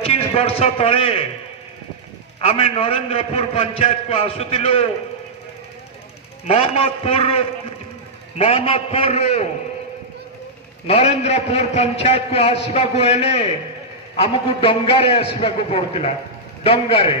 25 वर्ष तले आमे नरेंद्रपुर पंचायत को आसुतिलु मोहम्मदपुर नरेंद्रपुर पंचायत को आसवा को हेले आमको डंगारे आसवा को पड़ता डंगारे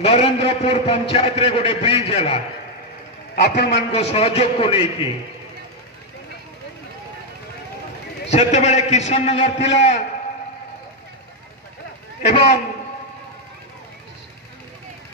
नरेंद्रपुर पंचायत रे गोटे ब्रिज है आपण मान को सहयोग को लेकिन सेते बेले किशन नगर थिला एवं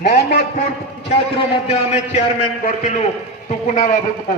मोहम्मदपुर पंचायत रो मध्य आमे चेयरमैन करथिलु टुकुना बाबू को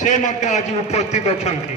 से मध्य आज उपस्थित अछंती।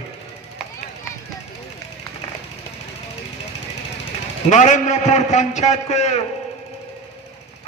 नरेंद्रपुर पंचायत को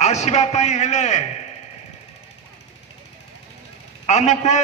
आसीबा पई हेले हमको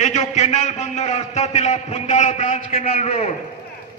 ये जो केनाल बंद रास्ता थिला फुंदाल ब्रांच केनाल रोड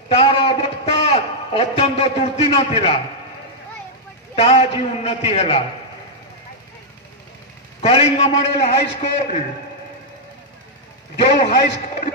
तार अवस्था अत्यंत दुर्दीन थिला ताजी उन्नति हैला। कलिंग मॉडल हाई स्कूल जो हाई स्कूल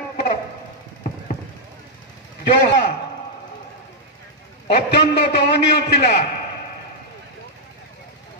जो अत्यंत दयनीय थिला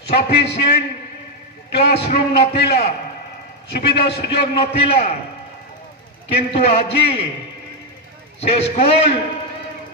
सफिशिएंट क्लासरूम नथिला सुविधा सुजोग नथिला किंतु आज से स्कूल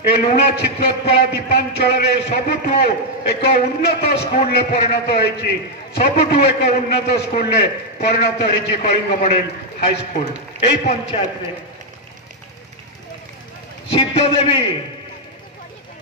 ए लुणा चित्रकला दीपांचल रे सबुठू एक उन्नत स्कूल ने परिणत होइछि सबुठू एक उन्नत स्कूल ने परिणत होइछि कलिंग मॉडल हाई स्कूल एई पंचायत रे सिद्धदेवी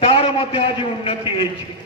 तार मध्य आज उन्नति होइछि।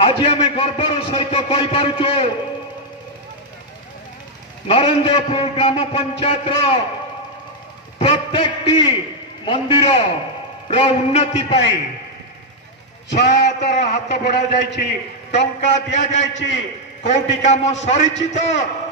आज आमे गर्वर सहित कहि पारुछु नरेंद्रपुर ग्राम पंचायत प्रत्येक मंदिर उन्नति पाई सहायतार हाथ बढ़ा जाइछि टंका दिया जाइछि कोटी काम सरिछि तो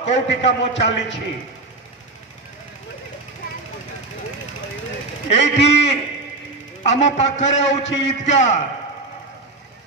कोटी काम चली एठी आम पाखरे होछि ईदगाह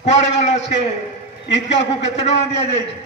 कुआड़े गला से ईदगाह को केते टका दिया जाइछि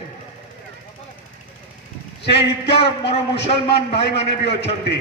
से ईदगाह मोर मुसलमान भाई माने भी अच्छी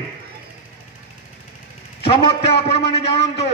समस्या आपण मैंने जानतु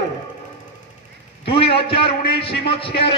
2019 मसीह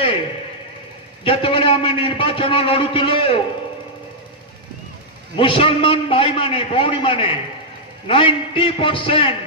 जिते आम निर्वाचन लड़ुलु मुसलमान भाई माने भौणी माने 90%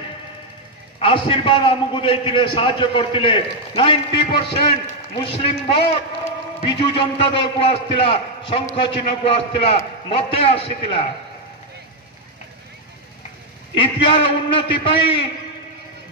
आशीर्वाद आमको देते साहाय्य करते 90% मुस्लिम वोट विजु जनता दल को आसला शंख चिन्ह को आसला मत आसीला ईदगाह उन्नति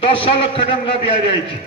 10 लाख टंका दि जाइए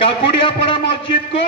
काकुड़ियापड़ा मस्जिद को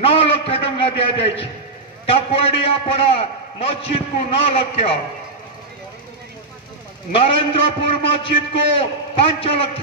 9 लाख टंका दि जाइए काकुड़ियापड़ा मस्जिद को 9 लाख नरेंद्रपुर मस्जिद को 5 लाख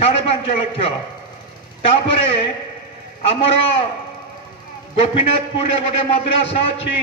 5.5 लाख तापरे आमर गोपीनाथपुर रे गोटे मद्रासा अच्छी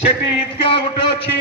सेठी ईदगाह गोटे अच्छी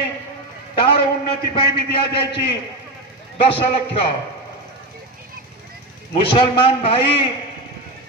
तार उन्नति भी दिया जाइए 10 लाख। मुसलमान भाई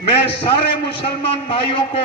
मैं सारे मुसलमान भाइयों को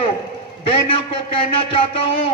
बहनों को कहना चाहता हूं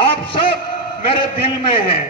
आप सब मेरे दिल में हैं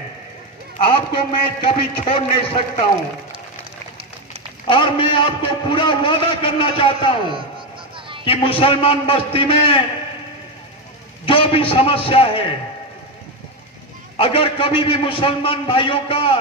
आपको मैं कभी छोड़ नहीं सकता हूं और मैं आपको पूरा वादा करना चाहता हूं कि मुसलमान बस्ती में जो भी समस्या है अगर कभी भी मुसलमान भाइयों का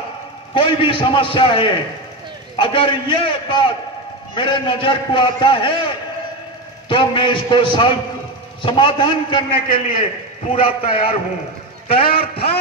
कोई भी समस्या है अगर ये बात मेरे नजर को आता है तो मैं इसको समाधान करने के लिए पूरा तैयार हूं तैयार था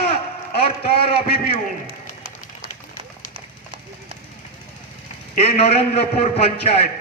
और तैयार अभी भी हूं। ये नरेंद्रपुर पंचायत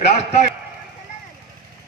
रास्ता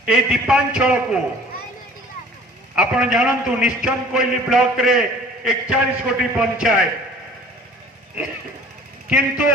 ये दीपांचल को आपण जानतु निश्चन कोइली ब्लॉक रे 41 कोटी पंचायत किंतु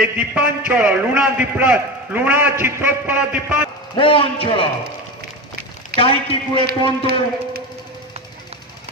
ए दीपांचल लुणा चित्रोत्पल दीपा मो अंचल कहीं कुए कहतु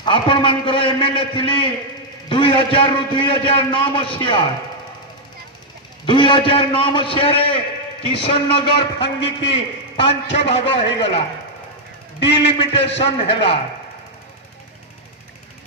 आपण मानकर एमएलए थिली 2000 रु 2009 मसीहा 2009 मसीह किशन नगर भांगिकी 5 भाग हो गला डिलिमिटेशन है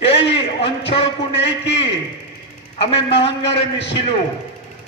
এই অঞ্চলକୁ ନେଇକି ଆମେ ମାହାଙ୍ଗାରେ ମିଶିଲୁ।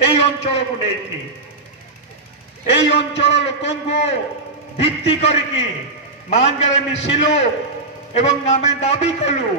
এই ଅଞ୍ଚଳକୁ ନେଇକି এই ଅଞ୍ଚଳ ଲୋକଙ୍କୁ ଭିତ୍ତି କରିକି ମାହାଙ୍ଗାରେ ମିଶିଲୁ ଏବଂ ଆମେ ଦାବି କଲୁ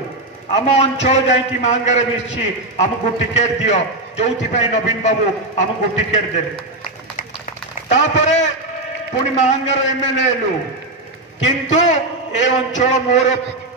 ଆମ ଅଞ୍ଚଳ ଯାଇକି ମାହାଙ୍ଗାରେ ମିଶିଛି, ଆମକୁ ଟିକେଟ ଦିଅ, ଯୋଉଥିପାଇଁ ନବୀନ ବାବୁ ଆମକୁ ଟିକେଟ ଦେଲେ। ତାପରେ ପୁଣି ମାହାଙ୍ଗାର ଏମଏଲଏ ହେଲୁ। କିନ୍ତୁ ଏ ଅଞ୍ଚଳ ମୋର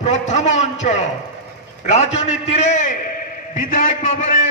ପ୍ରଥମ ଅଞ୍ଚଳ। ରାଜନୀତିରେ ବିଧାୟକ ଭାବରେ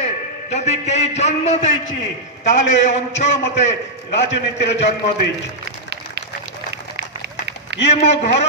ଯଦି କେହି ଜନ୍ମ ଦେଇଛି ତାହେଲେ ଏ ଅଞ୍ଚଳ ମତେ ରାଜନୀତିରେ ଜନ୍ମ ଦେଇଛି। ଇଏ ମୋ ଘର,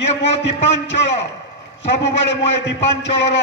ଇଏ ମୋ ଦୀପାଞ୍ଚଳ। ସବୁବେଳେ ମୁଁ ଏ ଦୀପାଞ୍ଚଳର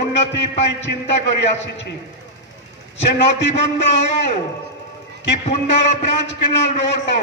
ଉନ୍ନତି ପାଇଁ ଚିନ୍ତା କରି ଆସିଛି। ସେ ନଦୀବନ୍ଧ ହଉ कि पुंडार ब्रांच केनाल रोड हो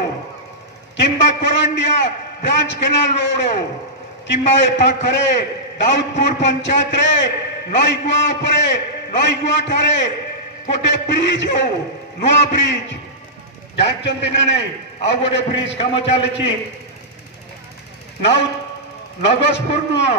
किंबा कोरंडिया ब्रांच केनाल रोड हो किंबा ए पाखरे दाऊदपुर पंचायत रे नईगुआ उपरे नईगुआ ठारे गोटे ब्रिज हो, नुआ ब्रिज जानते ना नहीं, आ गोटे ब्रिज काम चली नगसपुर नुआ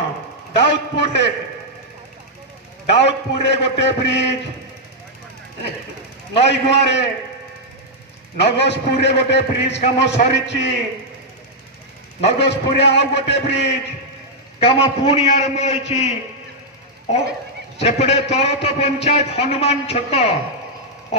दाऊदपुर रे गोटे ब्रिज, नईगुआ रे नगसपुर रे गोटे ब्रिज काम सरी, नगसपुर आउ गोटे ब्रिज काम पुणी आरंभ होपटे तरत पंचायत हनुमान छक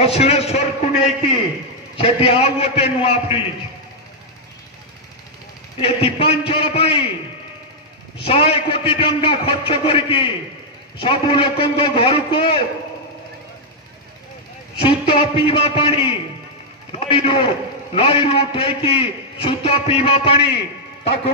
असुरेश्वर को लेकिन से आउ गोटे नुआ ब्रिज। ये दीपांचल 100 कोटी टंका खर्च करके सबू लोक घर को शुद्ध पीवा पानी नईरू उठे शुद्ध पीवा पानी ताकू